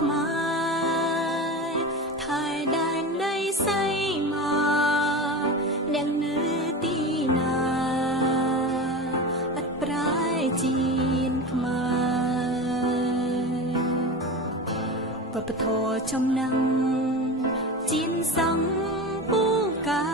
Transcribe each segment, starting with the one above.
ខ្មែរថៃដែនដីសៃមកអ្នកនៅទីណាអត់ប្រែជីនខ្មែរវប្បធម៌ចំណងជីនសង្ពូកា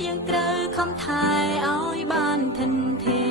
យើងត្រូវខំថែឲ្យបានធិនទេ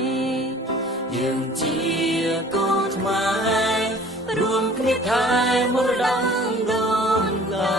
យើងជាកូនខ្មែររួមគ្នាថែមរតកដូនតា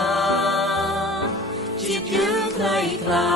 ជាតិយើងថ្លៃថ្លា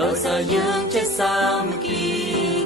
ដោយសារយើងចេះសាមគ្គី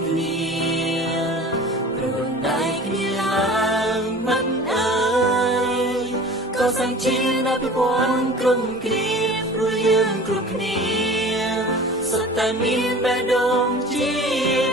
គ្នារួនដៃគ្នាឡើងមិនអើយក៏សាំងជីនអភិវឌ្ឍក្រុមគ្នាព្រោះយើងគ្រប់គ្នាសុទ្ធតែមានបេះដូងជា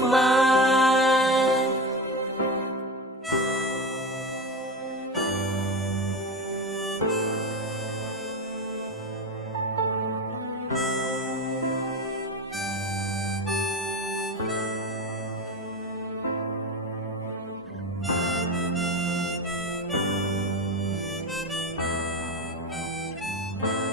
ខ្មែរ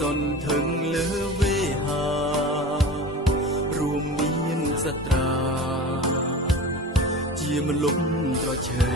សន្ធឹងលើវេហារួមមានសត្រាជាមលុបត្រឆៃ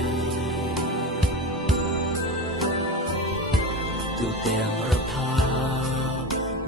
ទូទាំងរដ្ឋា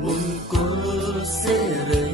មង្គលសេរី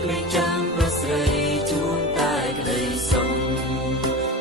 ក្លែងចាំប្រស្រីជួនតែក្តីសុខ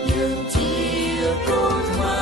យើងជាកូនខ្មែ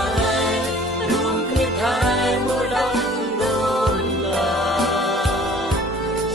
ររួមគ្នាថែមរតកដូនតា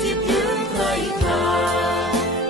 ជាតិយើងថ្លៃថ្លា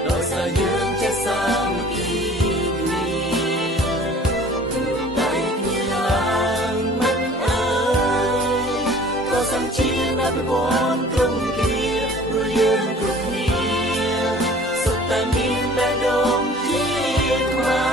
ដោយសារយើងចេះសាមគ្គីគ្នារួមដៃគ្នាឡើងមិនអើយក៏សាំងជីនអភិវឌ្ឍក្រុមគ្នាព្រោះយើងគ្រប់គ្នាសុទ្ធតែមានបេះដូងជាខ្មែ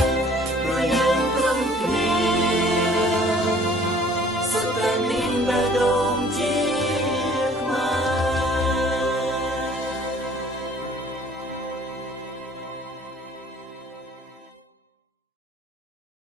រព្រោះយើងគ្រប់គ្នាសុទ្ធតែមានបេះដូង